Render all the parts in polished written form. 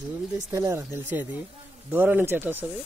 Zoom తీస్తేనే తెలిసేది దూరం నుంచి ఎట్లా వస్తుంది.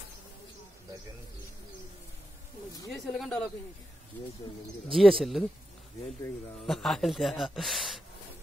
జిఎస్ఎల్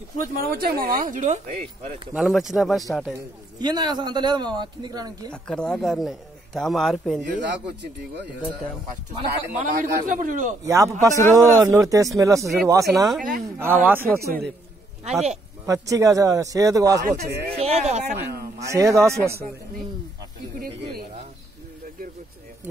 ఇప్పుడు మనం వచ్చాక మావా చూడు, మనం వచ్చినప్పుడు స్టార్ట్ అయింది. ఏందా అసలు అంత లేదు మావా కిందికి రావడానికి. అక్కడ దాకా తేమ ఆరిపోయింది. చూడు యాప పసరు నూరితే స్మెల్ వస్తుంది చూడు, వాసన. ఆ వాసన వస్తుంది, పచ్చిగా సేదు వాసన వస్తుంది. సేదు వాసన వస్తుంది.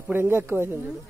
ఇప్పుడు ఇంకా ఎక్కువైంది చూడు.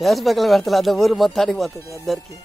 ఫేస్బుక్ లో పెడతా, అంత ఊరు మొత్తానికి పోతుంది అందరికి.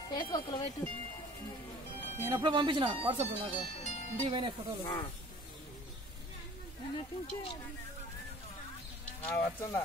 నేను ఎప్పుడో పంపించిన వాట్సాప్ లో, నాకు ఇంటికి పోయిన ఫోటోలు వస్తుందా.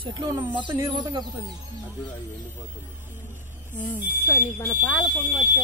చెట్లు ఉన్న మొత్తం నీరు మొత్తం కక్కుతుంది. మన పాల పొంగు వచ్చే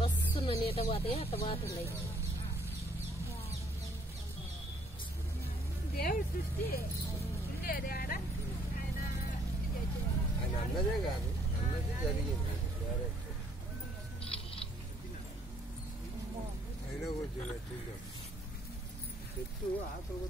బస్సున్న ఎట్ట పోతాయి అట్ట పోతున్నాయి. దేవుడి సృష్టి ఉండేది ఆడ, ఆయన అన్నదే కాదు, అన్నది జరిగింది. చెట్టు ఆకులు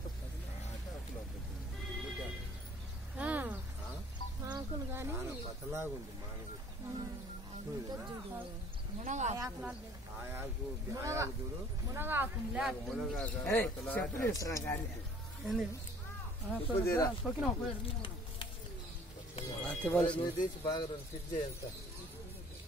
ఆకులు కానీ పతలాగుంది.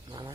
బాగా